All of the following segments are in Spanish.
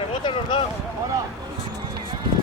Rebote los dos.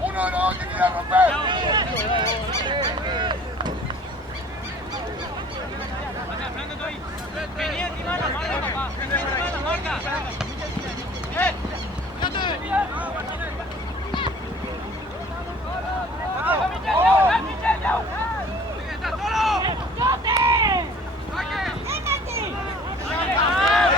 Uno, no, que quiera romper.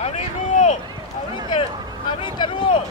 ¡Abrí, Lugo! ¡Abrite! ¡Abrite, Lugo!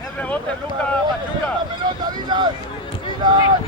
El rebote, Luca, Pachuca. La pelota, Dylan. Dylan.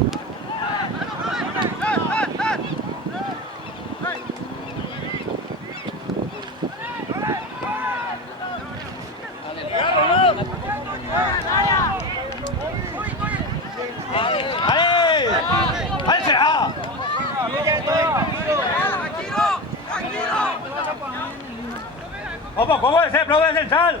¿Cómo es? ¡Aplaude el central!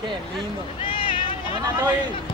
Qué lindo. Buena, Toby.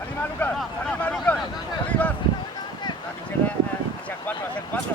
Anima, Lucas. Anima, Lucas. Anima. Hacia cuatro.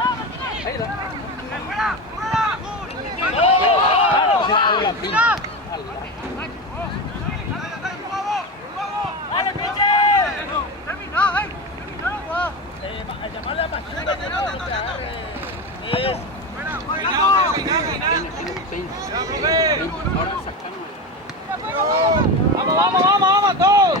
Vamos, todos.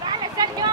Dale, Sergio.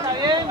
Está bien.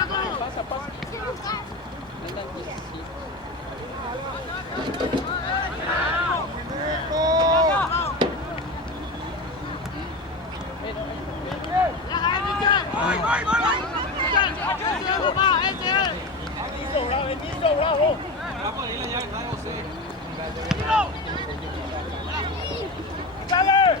¡Dale!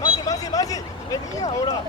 ¡Vamos, Maxi! ¡Vení ahora!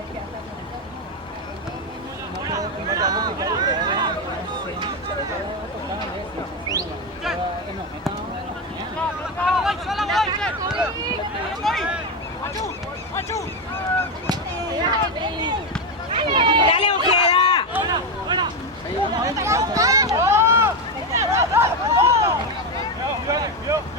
Dale, Ojeda.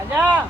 Allá.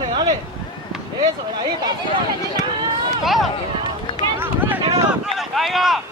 Dale. Eso, ahí está. ¡Caiga!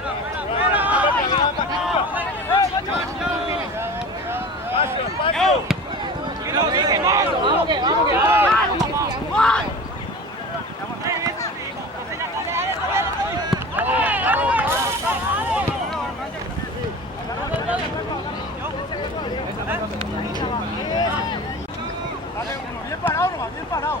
Bien parado.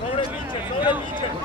Sobre Mitchell.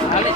Dale.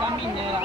Caminera.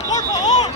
por favor!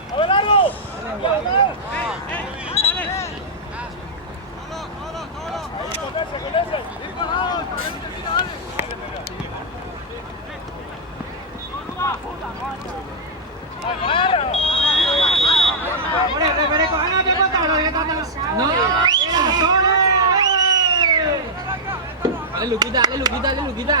Dale, Luquita.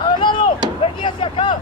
¡Abelardo! ¡Vení hacia acá!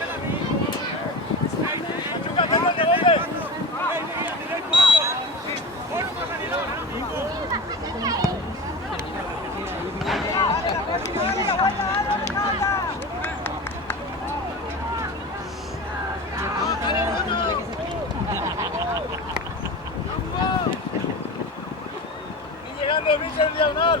Y llegando Michel diagonal.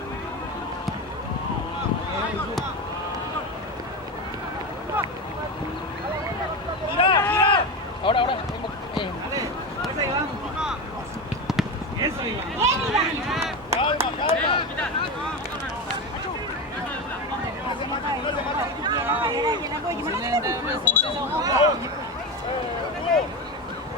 ¡Mira! Ahora.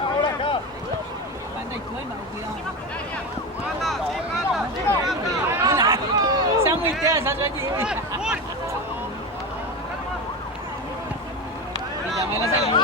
Ahora acá. Sao muy tía, sao allí. Ya me la salió.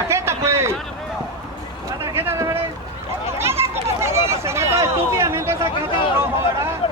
¡Tarjeta, pues! La tarjeta, referee. Se nota estúpidamente esa tarjeta roja, ¿verdad?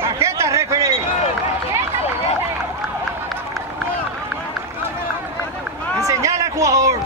Tarjeta, referee. Enseñale al jugador.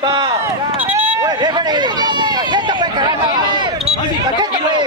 ¡Epa! ¡Oye, déjale! ¡Tarjeta, pues, caramba! ¡Tarjeta, pues!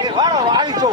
¡Qué bárbaro, hábito!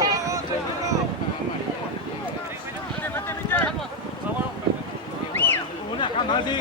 Una cama, sí.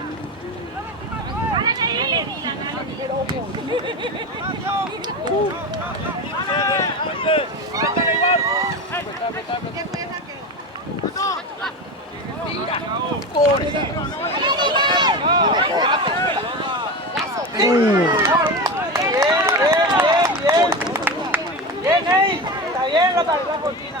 Está bien la cortina.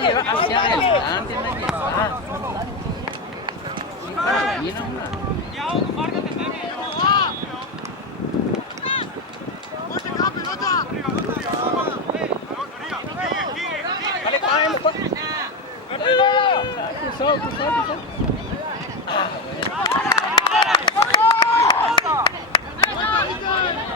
Lleva hacia adelante,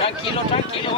Tranquilo, tranquilo.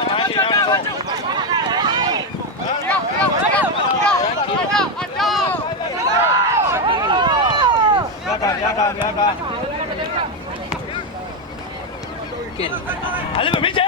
¡Alem, Michel!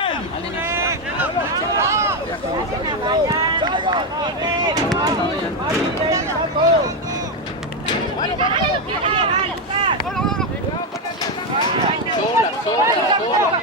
Sola.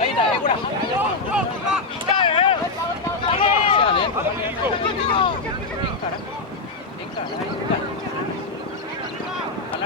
Ahí está, segura. Hacia adentro. Encara. Al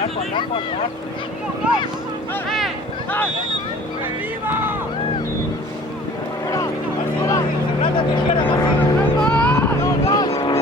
arco.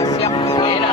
Hacia afuera.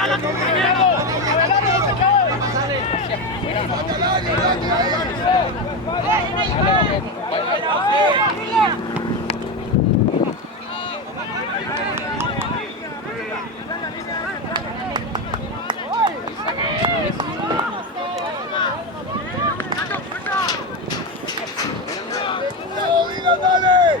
¡Dale!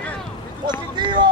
¡Positivo!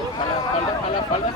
A la falda.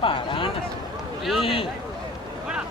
Para. Y... Ahora.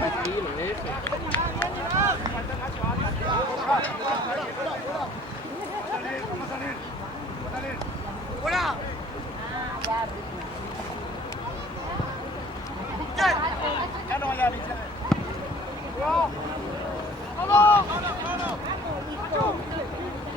Tranquilo, eso.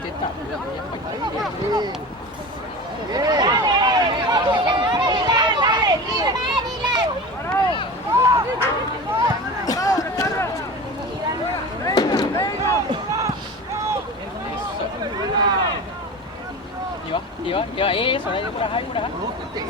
¿Qué tal? Lleva eso, ahí murah. Estoy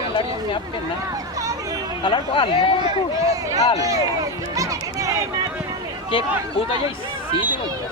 en el área me apena. Al arco al. ¿Qué puta yo sí te lo digo?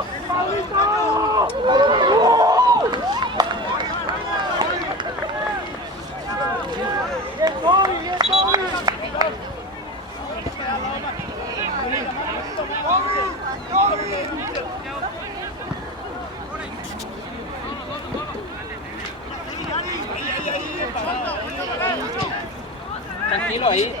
Tranquilo ahí.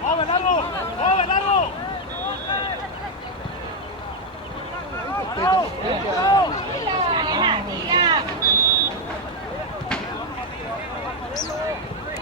¡Mueve, largo!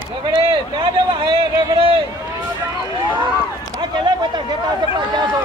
¡Refere! ¡Cállate, bajé, refere! ¡Sáquele pues tarjeta a ese payaso!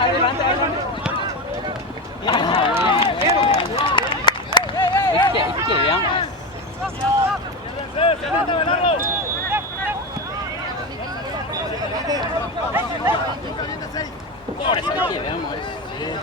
Adelante. Es que veamos. Por eso es que veamos. Bien.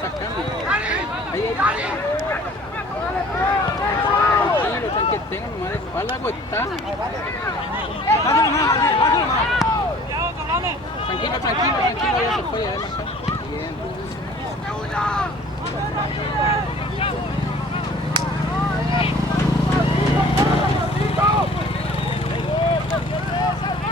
Sacando. Ahí. Tranquilo, que tengan nomás de espalda, está. Tranquilo, ya se fue, ya de marcar. Bien.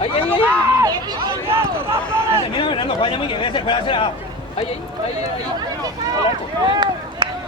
Ahí. Mira, Fernando, vaya muy bien, espera. Ahí.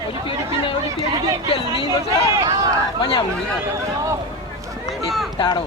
Oye, pío, qué lindo. Mañana, mira. Qué taro.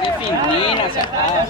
Qué finina, sacada.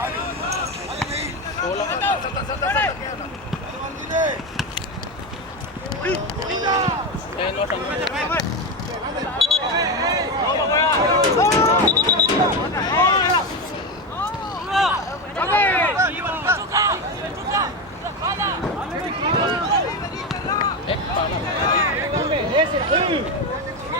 Por ahí.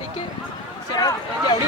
¿Y qué? Ya abrí.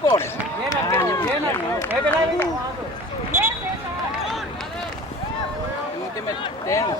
Por eso. Tengo que meterlo.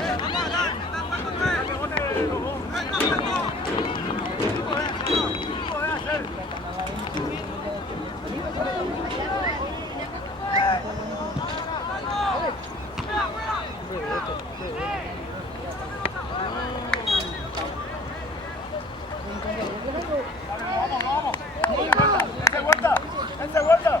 ¡Ese vuelta!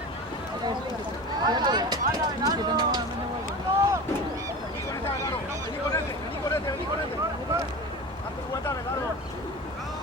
Vení con este. Haz tu vuelta, Belardo.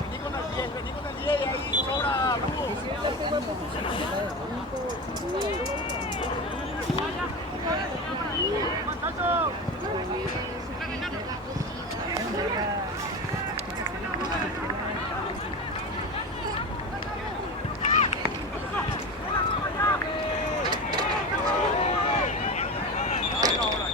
Vení con el 10 y ahí sobra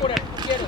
Por el quiero.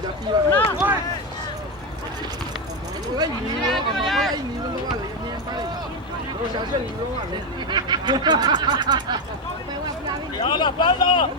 ¡Cuidado la espalda!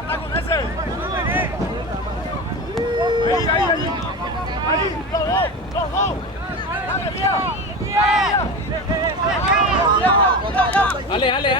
¡Anda con ese! ¡Ahí! ¡Los dos! ¡Dale, Vía! Ale.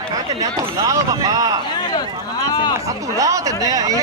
Acá tenés a tu lado, papá. A tu lado tenés ahí.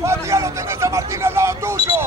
¡Matías, lo tenés a Martín al lado tuyo!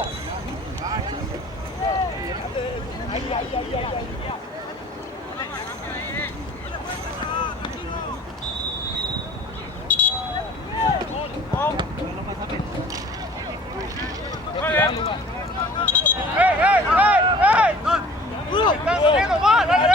¡Están subiendo más! ¡Dale!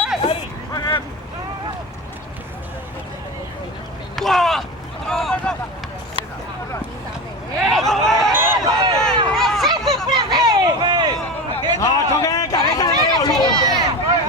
No, choque, cabeza de boludo.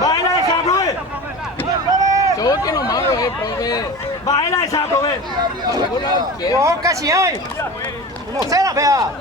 Baila esa, profe. Choque nomás, profe. Baila esa, profe. ¿Qué? Oh, casi hay. Mosela, vea.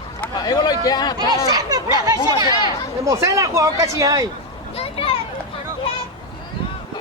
Ego lo que haga. Mosela, jugador, casi hay.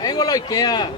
Ego lo que haga.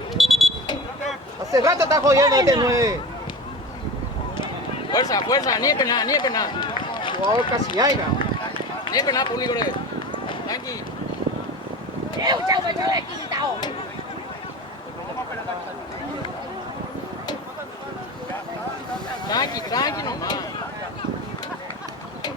Hace rato está jodiendo este 9. Fuerza, ni pena. Jugador casi hay, ¿no? Ni pena, público. Tranqui. Tranqui nomás.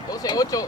12-8.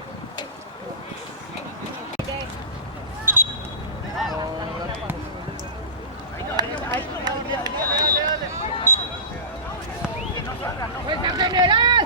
¡Fuerza general!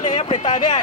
Le apretar, vea.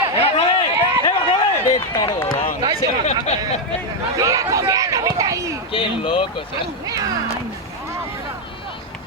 Qué loco, o sea.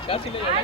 Casi le dio la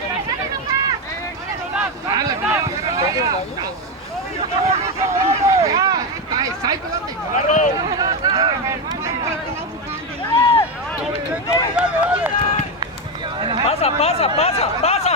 Pasa.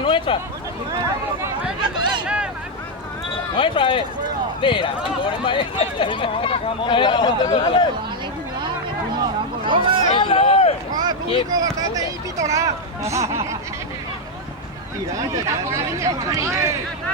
Nuestra. Nuestra es. Mira,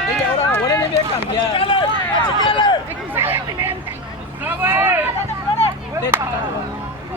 y ahora ahora no voy a cambiar.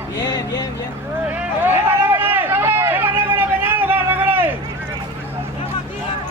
Bien.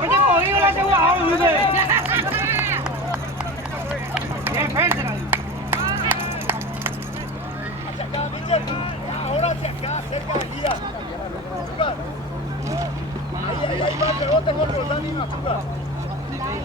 Oye, cogido la segunda, Ahora hacia acá, cerca de guía. Ahí va el rebote con Roldán y Machuca. Ahí,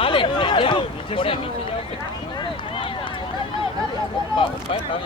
Vale, dale, por ahí, Miche, ya. Vamos, para esta ya.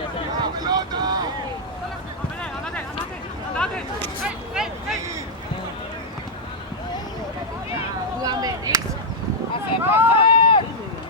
¡Hace pasar!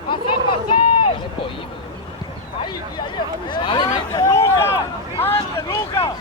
¡Hace pasar! Ahí. Vale, ¡Antes, Lucas!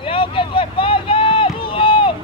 ¡Cuidado que tu espalda, Hugo!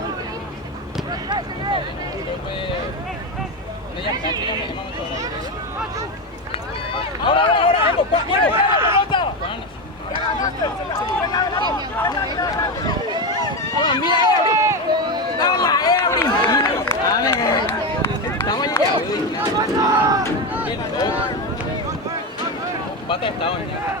Bate estaba ya.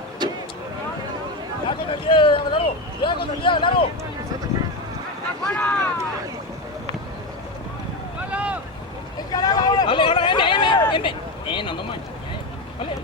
Ya con el 10, Laro. Ya con el 10, Laro. Dale, M. No más. Dale.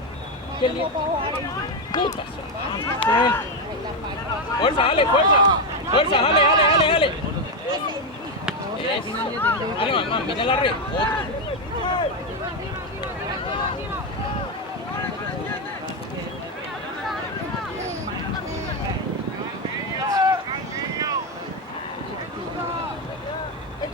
Qué lindo. Puta. Fuerza, dale, fuerza. Fuerza, dale. Dale, mamá, mira la red.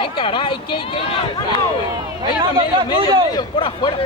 Encará, ¿y qué? Ahí está medio, por afuera.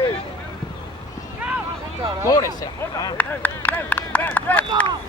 Cóbrese.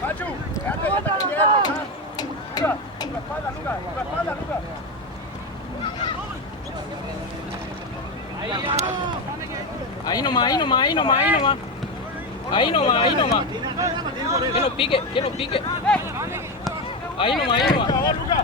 Pachu, la espalda, Lucas. Ahí nomás. Que no pique. Ahí nomás. Vamos, Lucas.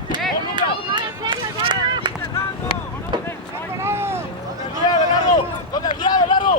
¡Con el 10 de Laro!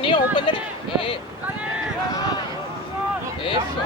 Nio, pendejo. Eso.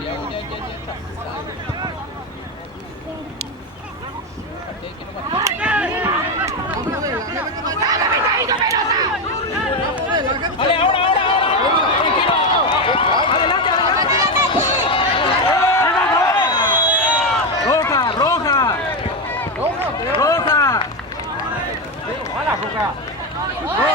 Ya está. Dale, ahora. Tranquilo.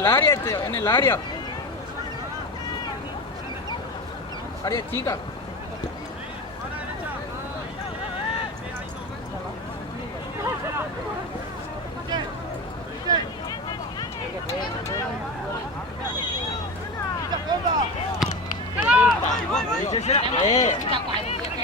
Adelante. En el área. Área chica.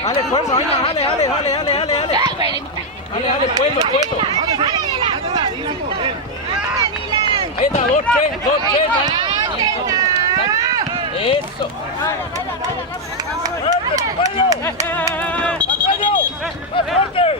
Dale, fuerza, venga, dale. Dale, puesto. Ahí está, 2-3. Eso. ¡Fuerte!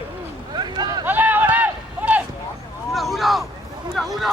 ¡Uno!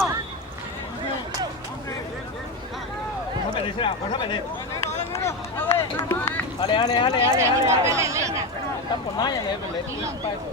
Dale. con nadie, le tiran para eso.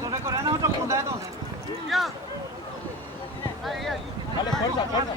¿Tú recorres otro punto entonces? Dale, fuerza, fuerza.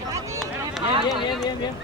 Bien.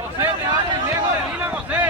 José, te van el Diego de Lila, José.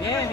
Bien.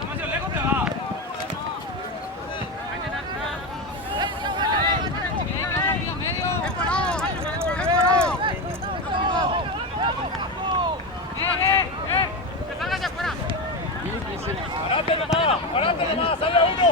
¿Cómo se Lego te va? ¡Que salga hacia afuera! ¡Parate nomás! ¡Sale uno!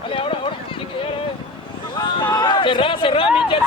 Dale, ahora. Cerrá, Michel,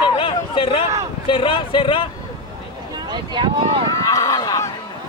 cerrá.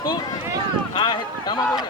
Tú. Estamos con él.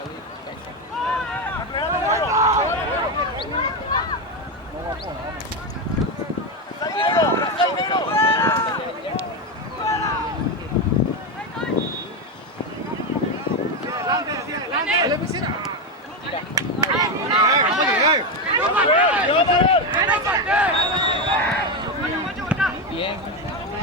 Bien.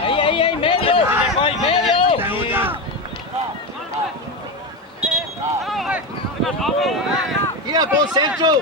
Ahí, medio. Tira con centro.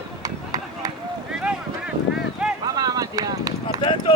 Vamos, Matías. ¡Atento!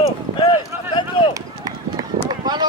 Palo.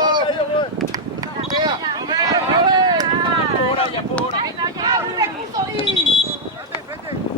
Ya por hora.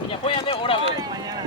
Ya fue de hora, güey. Mañana.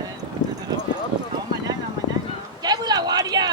¡Ya voy la guardia!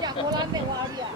¡Ya volan de guardia!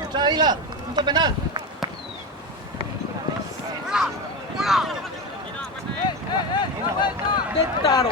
Mucha águila. Punto penal. ¡Qué taro!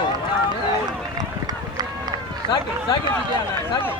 Saque si te hagan, saque.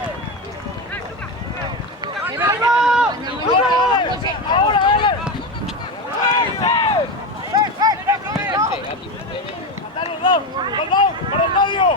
¡Para el medio!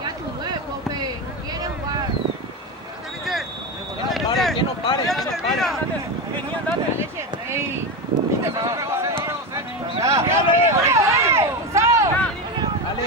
Ya tu huevo, ve. No quiere jugar. Que no pare. Dale ese rey. Dale.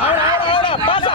Ahora, pasa.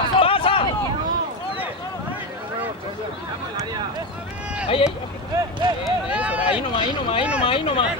Ahí nomás.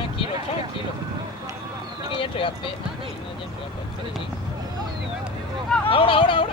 Tranquilo. Ini ya tregape. Ahora.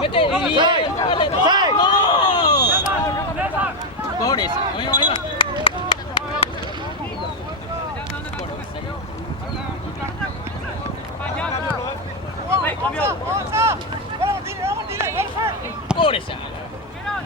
Mete. Dale. No. Corres. Ahí va. Corres.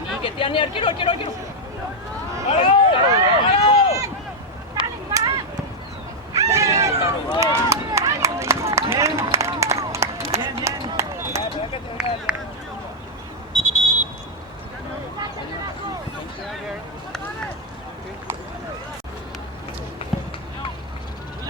Y que te ane arquero.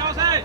Offside.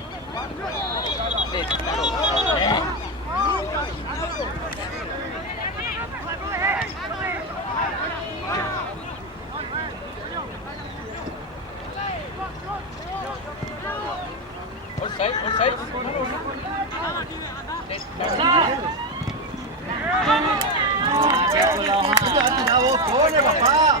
Tira vos, corre, papá.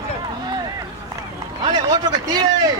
Dale, otro que tire.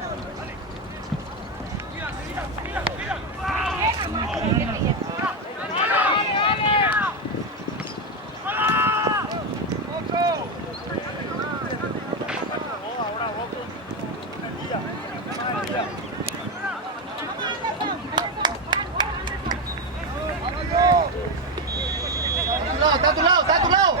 Está a tu lado, está a tu lado.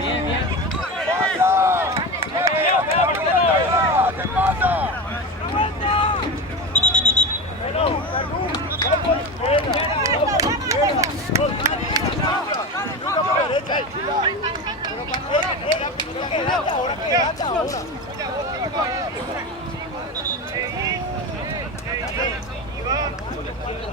Bien, bien. ¿Qué pasa?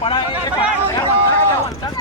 Para, aguantar.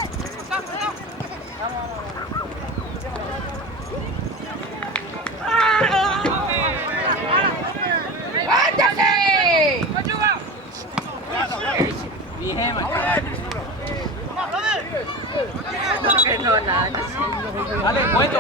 ¡Ándale! Bien, Dale, puesto,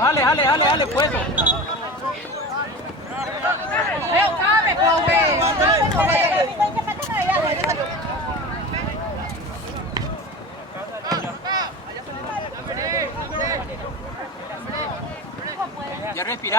jale, puesto. ¡Veo, cabe, profe!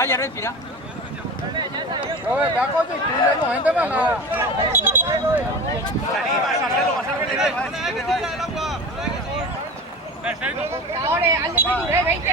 Ya respira. Profe, está construyendo gente para nada. Ahora, hazle que dure 20,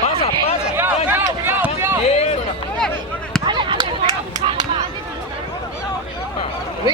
Pasa.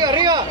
Arriba.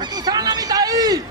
¡Aquí están la mitad ahí!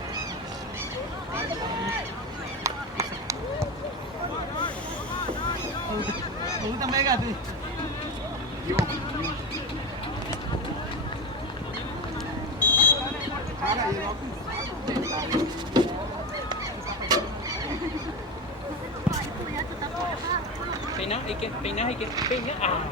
Peina. Ah.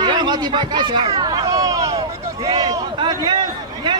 Mira, Mati, para acá, se va. ¡Ah, 10! ¡10 ya!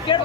Arquero.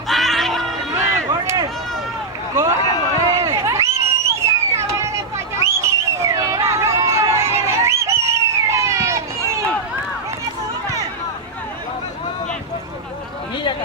¡Corre!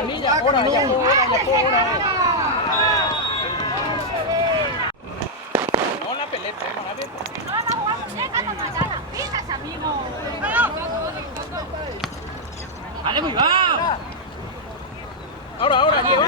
Camilla, ahora. No la peleta, la peleta. No jugamos esta con Matana. Fíjate, amigo. ¡Dale, muy va! Ahora, Diego.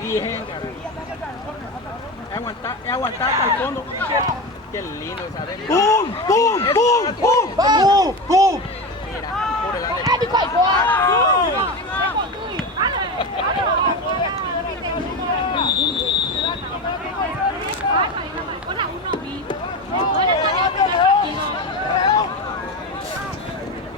Bien, aguantar hasta el fondo. Qué lindo esa de. ¡Pum! Mira, por el ¡Ay, mi cuerpo!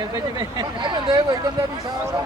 que el pecho me... pendejo, ¿y dónde avisa ahora?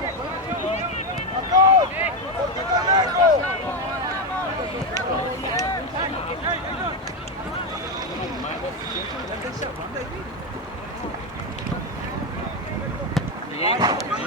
Bien,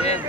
bien.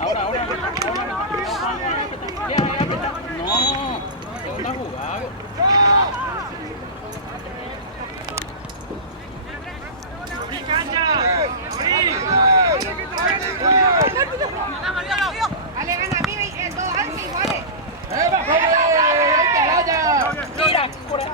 Ahora. No, segunda jugada. Vale, gana a mí, todos altos iguales. Mira, por ahí.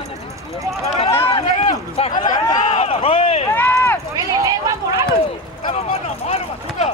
Vele, lengua por algo. Estamos mano a mano, Machuca.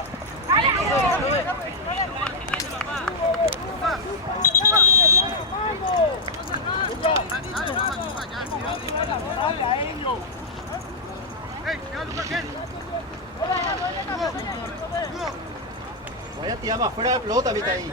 Vaya tía más fuera de pelota, viste ahí.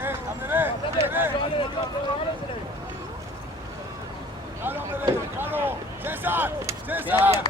César, César.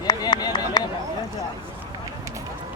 Bien.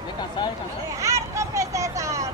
Descansar. Arco, César.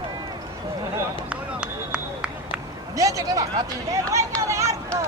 Bien, que bajate. De dueño de arco.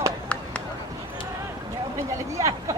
Ya le di arco.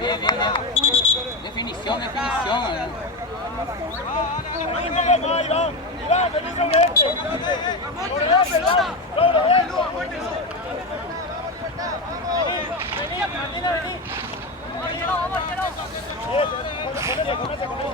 Bien. Definición. Iván, vení sobre este. Sobre la pelota.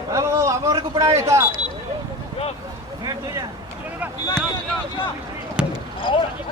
Vamos a recuperar esta. Ahora que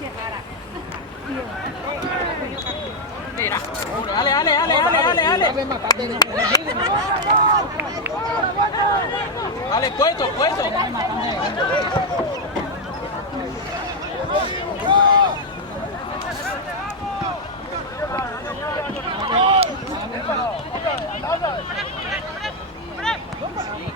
Qué rara. Mira, dale. Dale, puesto.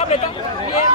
Apretá. Bien.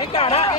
Encara.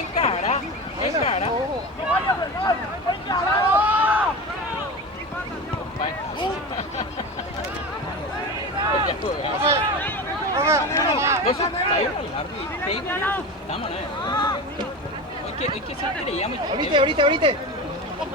Hay que salir y llamo.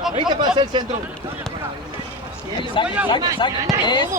Ahorita para hacer el centro. Saque. Eso.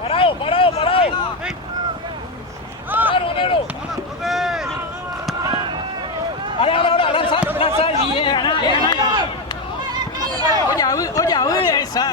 Parado. Parado, negro. Ahora, lanza. Bien. Oye, esa.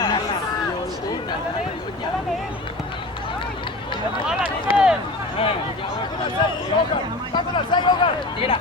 Tira.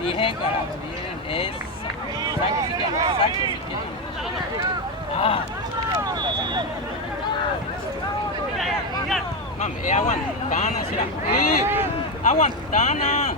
Bien, carajo, bien. Esa. Saque si quieres. Mami, aguantana, será. Aguantana.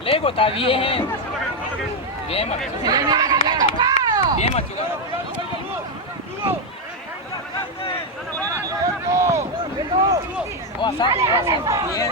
Lego está bien. Bien, Machuca. Bien, Machuca. Saque. Bien.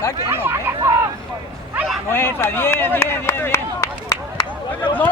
Saque. Muestra, bien. No.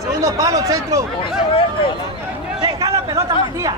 Segundo palo, centro. Deja la pelota, Matías.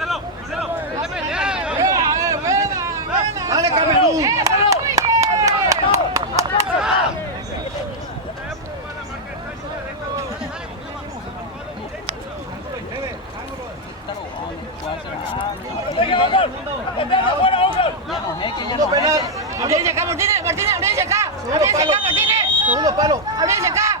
Martínez, abríse acá. Segundo Abríse palo. acá, Martínez. Segundo palo. Abríse acá.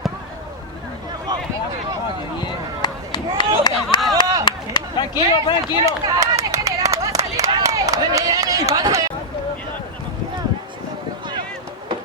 Tranquilo, tranquilo. Dale, general, va a salir, dale. Dale, dispárale.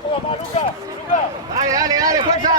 Toma más, Lucas. Lucas. Dale, fuerza.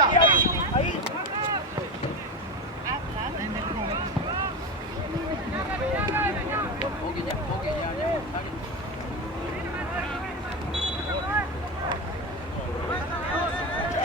Ahí.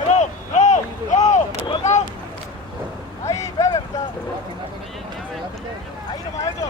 No. Ahí, bebe. Ahí nomás eso.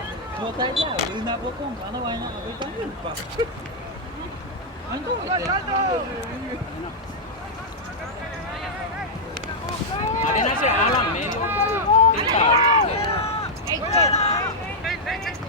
Arena se habla en medio.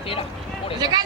Tira. Por eso. Llegar.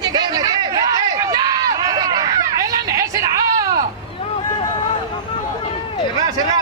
Cerrá.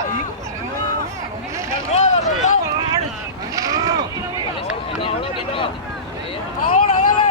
Ahora, dale.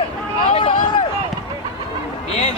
Bien.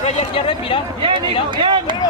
Roger, ya respira. Bien, hijo, bien. Pero,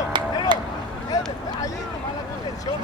ahí nomás la contención.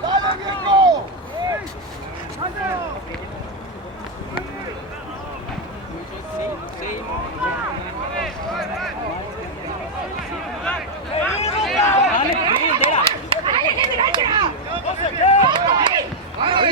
¡Dale, viejo! Dale, tira.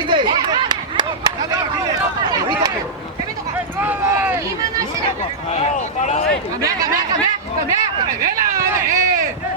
¿Viste?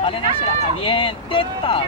Dale, Nasser. Bien, teta.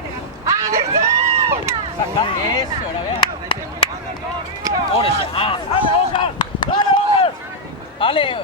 Saca eso, ahora vea. Por eso. ¡Dale, Oscar! ¡Dale, Oscar! Dale.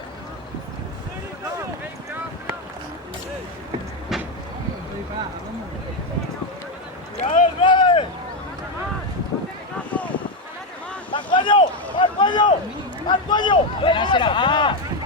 ¡Cuidado el 9! ¡Al cuello! Dale, Nasser.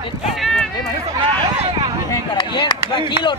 Teta. Bien, cara, bien. Tranquilo.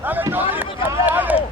¡Dale, Tony! ¡Dale!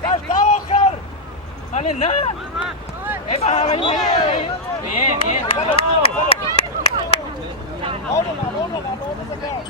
¡Salta, Oscar! Dale, nada. Bien. Ahora la bola se queda.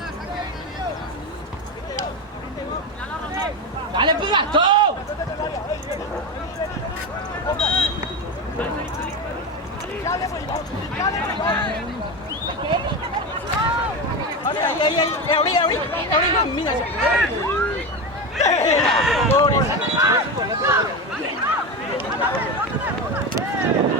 Dale, pues, tú. Abrí, mira.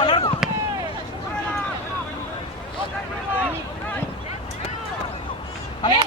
Al largo. Dale.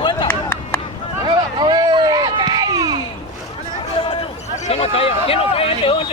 Vuelta. ¿Quién no cae? Este dos.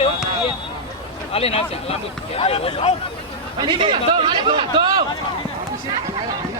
Dale, Nasser.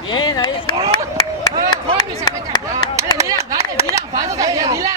Bien, ahí. Dile, falta todavía, dile.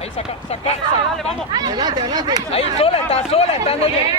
Ahí saca. Adelante. Ahí sola está no lloré.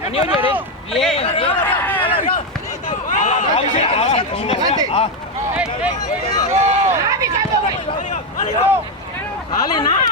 No lloré. Bien. Adelante. Dale, nada.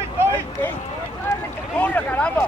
Estoy. ¡Corre, caramba!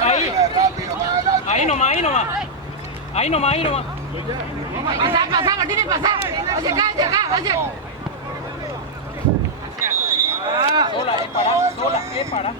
Dale. Ahí nomás. Pasá, pasá, Martínez, pasá. Hacia acá, hacia. Sola, es para. Sola, es para.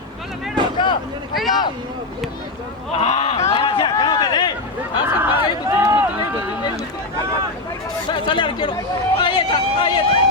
Sale arquero. Ahí está.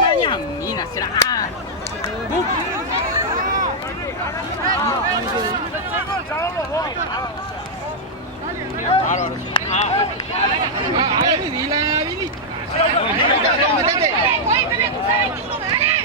Mañana será. Bárbaro. Dile.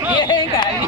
Bien, bien. Dale.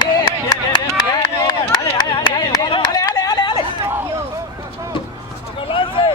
¡Que lance!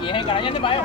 Bien, cara, ya te vaya.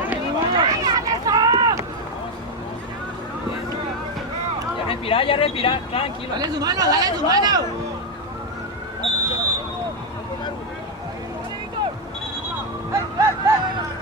Ya respira, tranquilo. Dale su mano.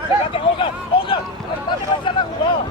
¡Sácate, Hogar! ¡Date más a la jugada!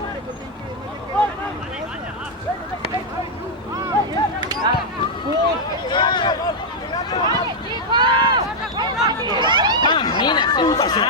Mina, se pasa.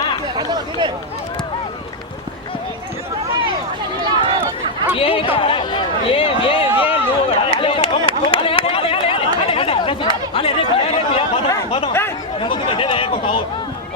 Bien, cara. Bien, Lugo. Dale. Respira.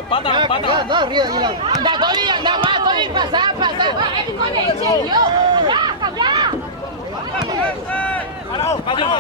Pata. No, arriba, Dylan. Anda, Toli, pasá.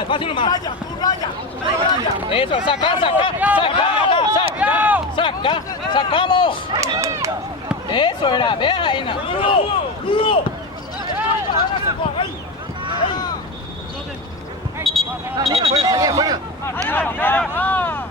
Fácil nomás. Raya. Eso, sacamos. Eso era, vean ahí. ¡Duro!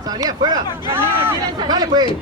Salí afuera. Dale, pues.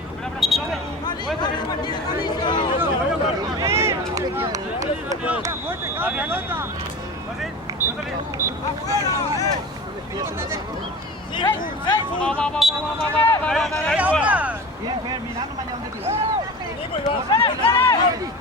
Bien, Fer, mirando mañana dónde tirar.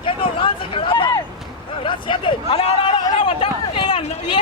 ¡Que no lance, caramba! ¡Gracias! Ahora, aguanta. Bien,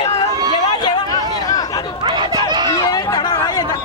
lleva. Bien, carajo, ahí está.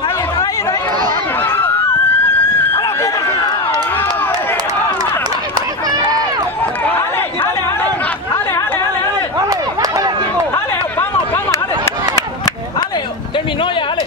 Ale, terminó ya, Ale.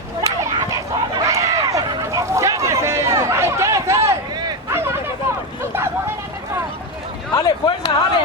Ale, fuerza, Ale.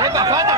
Falta,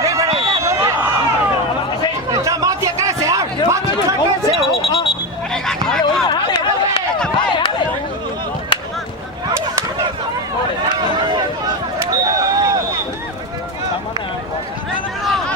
Está Mati acá, ese abre. Mati, ¿cómo se Ale.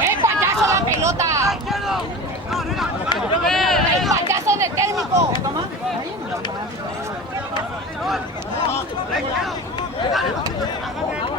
¡El payaso la pelota! ¡El payaso de técnico!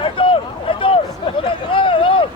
¡Héctor! ¡Con el 9-2!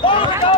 Corta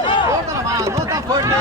nomás, no tan fuerte.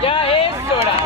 Ya es hora.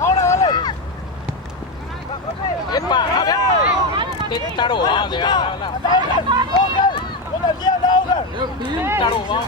Ahora dale. Epa, a ver. Qué tarobado, de verdad. Con el 10 de Auger. Tarobado.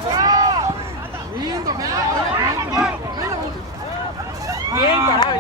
Bien, carajo,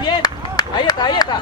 bien. Ahí está.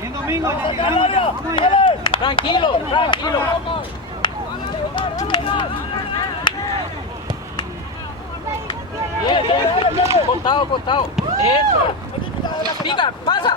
Bien, Domingo, ya Dale, llegamos. dale. Tranquilo. Bien. Costado. Eso. Pica, pasa.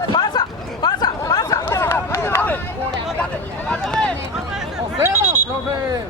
¡Nos vemos, profe!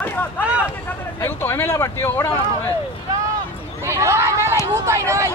Ahí gustó, me la partió, ahora vamos a ver. Ay, me la gusta y no hay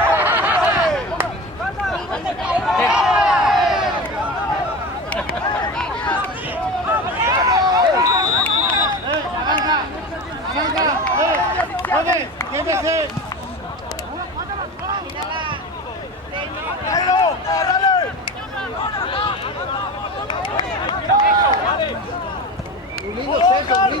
Un lindo centro, a ver si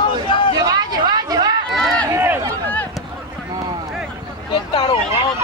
puede. Lleva. Qué taro, vamos.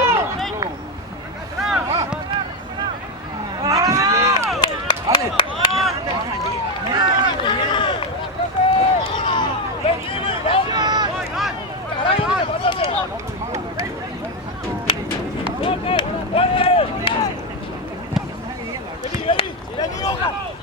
Vale.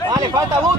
Vale, falta mucho.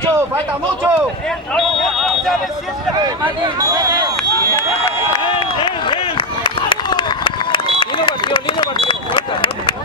Lindo partido. Suelta.